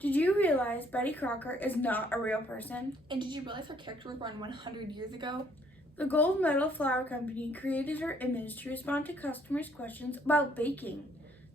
Did you realize Betty Crocker is not a real person? And did you realize her character was born 100 years ago? The Gold Medal Flour Company created her image to respond to customers' questions about baking.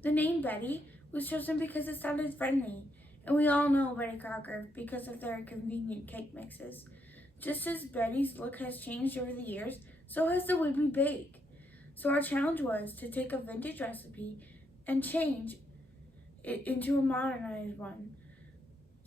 The name Betty was chosen because it sounded friendly, and we all know Betty Crocker because of their convenient cake mixes. Just as Betty's look has changed over the years, so has the way we bake. So our challenge was to take a vintage recipe and change it into a modernized one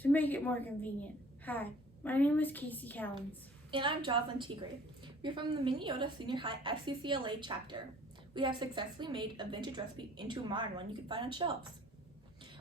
to make it more convenient. Hi, my name is Kaci, Callens. And I'm Jocelyn, Tigre. We're from the Minneota Senior High FCCLA chapter. We have successfully made a vintage recipe into a modern one you can find on shelves.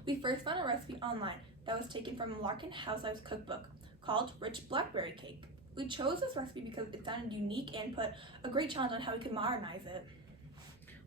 We first found a recipe online that was taken from Larkin Housewife's cookbook called Rich Blackberry Cake. We chose this recipe because it sounded unique and put a great challenge on how we could modernize it.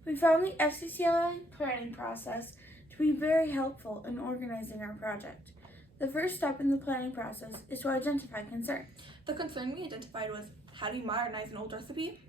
We found the FCCLA planning process to be very helpful in organizing our project. The first step in the planning process is to identify concerns. The concern we identified was, how do we modernize an old recipe?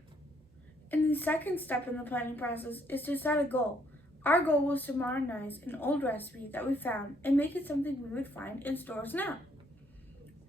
And the second step in the planning process is to set a goal. Our goal was to modernize an old recipe that we found and make it something we would find in stores now.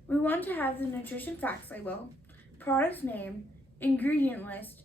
We want to have the nutrition facts label, product name, ingredient list,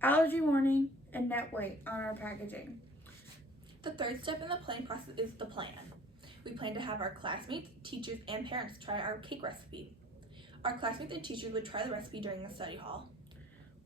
allergy warning, and net weight on our packaging. The third step in the planning process is the plan. We plan to have our classmates, teachers, and parents try our cake recipe. Our classmates and teachers would try the recipe during the study hall.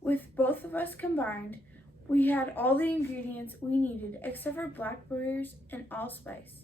With both of us combined, we had all the ingredients we needed except for blackberries and allspice.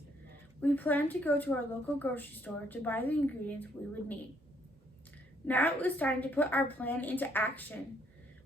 We planned to go to our local grocery store to buy the ingredients we would need. Now it was time to put our plan into action.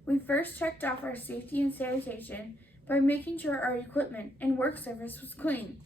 We first checked off our safety and sanitation by making sure our equipment and work surface was clean.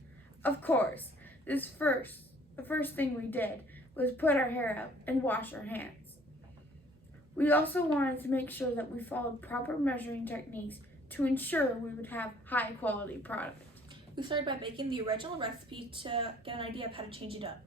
Of course, the first thing we did was put our hair up and wash our hands. We also wanted to make sure that we followed proper measuring techniques to ensure we would have high quality product. We started by baking the original recipe to get an idea of how to change it up.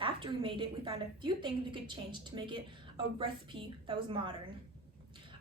After we made it, we found a few things we could change to make it a recipe that was modern.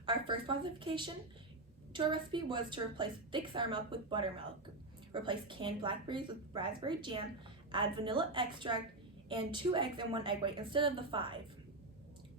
Our first modification to our recipe was to replace thick sour milk with buttermilk, replace canned blackberries with raspberry jam, add vanilla extract, and 2 eggs and 1 egg white instead of the 5.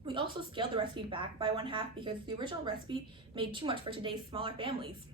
We also scaled the recipe back by 1/2 because the original recipe made too much for today's smaller families.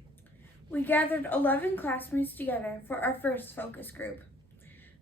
We gathered 11 classmates together for our first focus group.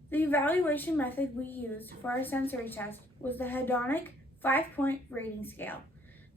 The evaluation method we used for our sensory test was the hedonic 5-point rating scale.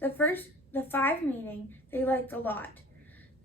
The 5 meaning they liked a lot,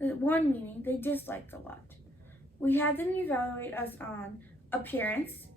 the 1 meaning they disliked a lot. We had them evaluate us on appearance,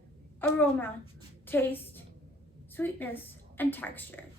aroma, taste, sweetness, and texture.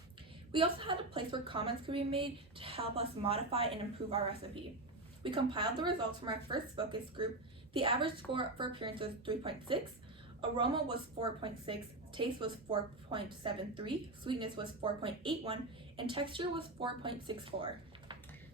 We also had a place where comments could be made to help us modify and improve our recipe. We compiled the results from our first focus group. The average score for appearance was 3.6, aroma was 4.6, taste was 4.73, sweetness was 4.81, and texture was 4.64.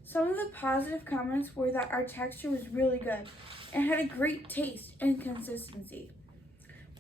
Some of the positive comments were that our texture was really good and had a great taste and consistency.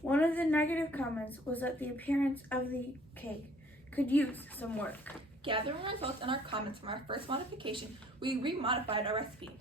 One of the negative comments was that the appearance of the cake could use some work. Gathering results and our comments from our first modification, we remodified our recipe.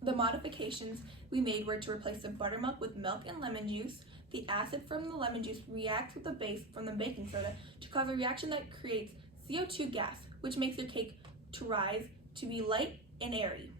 The modifications we made were to replace the buttermilk with milk and lemon juice. The acid from the lemon juice reacts with the base from the baking soda to cause a reaction that creates CO2 gas, which makes your cake to rise to be light and airy.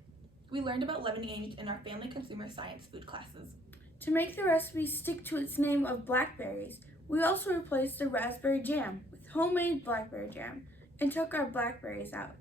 We learned about leavening agents in our family consumer science food classes. To make the recipe stick to its name of blackberries, we also replaced the raspberry jam with homemade blackberry jam and took our blackberries out.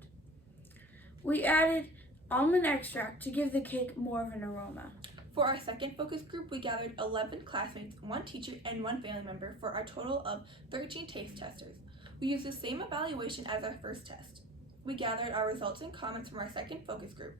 We added almond extract to give the cake more of an aroma. For our second focus group, we gathered 11 classmates, 1 teacher, and 1 family member for our total of 13 taste testers. We used the same evaluation as our first test. We gathered our results and comments from our second focus group.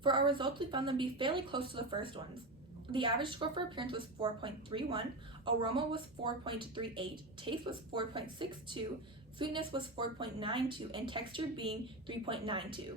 For our results, we found them to be fairly close to the first ones. The average score for appearance was 4.31, aroma was 4.38, taste was 4.62, sweetness was 4.92, and texture being 3.92.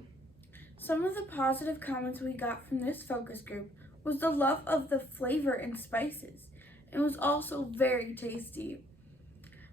Some of the positive comments we got from this focus group was the love of the flavor and spices. It was also very tasty.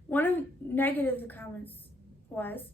One of negative comments was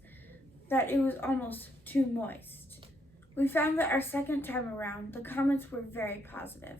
that it was almost too moist. We found that our second time around, the comments were very positive.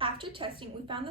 After testing, we found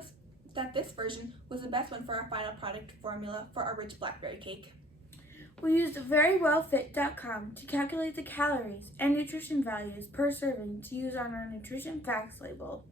that this version was the best one for our final product formula for our rich blackberry cake. We used verywellfit.com to calculate the calories and nutrition values per serving to use on our nutrition facts label.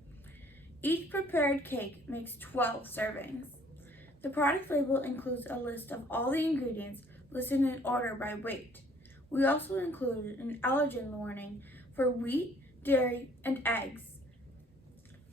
Each prepared cake makes 12 servings. The product label includes a list of all the ingredients listed in order by weight. We also included an allergen warning for wheat, dairy, and eggs.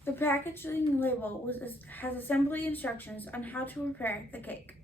The packaging label has assembly instructions on how to prepare the cake.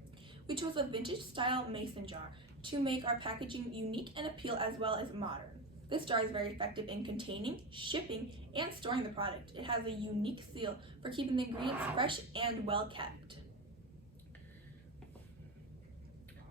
We chose a vintage-style mason jar to make our packaging unique and appeal as well as modern. This jar is very effective in containing, shipping, and storing the product. It has a unique seal for keeping the ingredients fresh and well kept.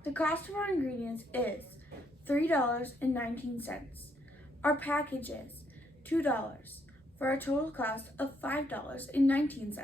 The cost of our ingredients is $3.19. Our package is $2 for a total cost of $5.19.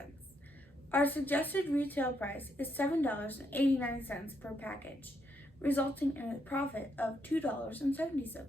Our suggested retail price is $7.89 per package, resulting in a profit of $2.70.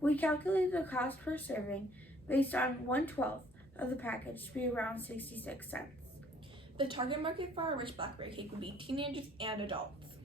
We calculated the cost per serving based on 1/12 of the package to be around 66 cents. The target market for our rich blackberry cake would be teenagers and adults.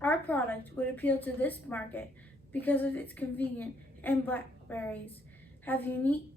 Our product would appeal to this market because of its convenience, and blackberries have unique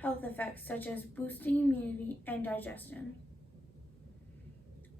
health effects such as boosting immunity and digestion.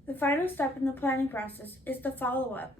The final step in the planning process is the follow-up.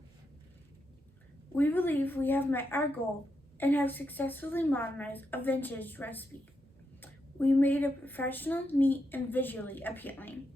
We believe we have met our goal and have successfully modernized a vintage recipe. We made it professional, neat, and visually appealing.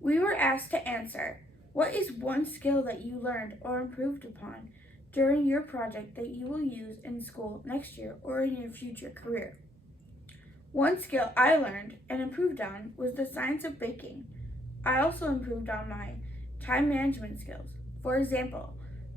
We were asked to answer, what is one skill that you learned or improved upon during your project that you will use in school next year or in your future career? One skill I learned and improved on was the science of baking. I also improved on my time management skills. For example,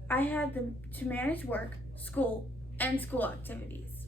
I had to manage work, school, and school activities.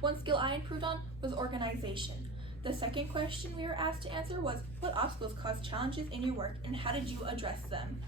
One skill I improved on was organization. The second question we were asked to answer was, what obstacles caused challenges in your work and how did you address them?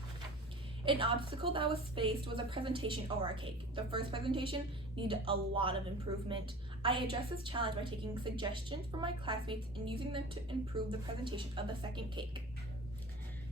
An obstacle that was faced was a presentation of our cake. The first presentation needed a lot of improvement. I addressed this challenge by taking suggestions from my classmates and using them to improve the presentation of the second cake.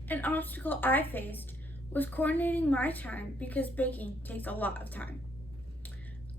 An obstacle I faced was coordinating my time because baking takes a lot of time.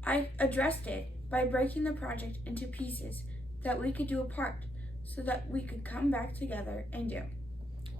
I addressed it by breaking the project into pieces that we could do apart so that we could come back together and do.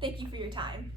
Thank you for your time.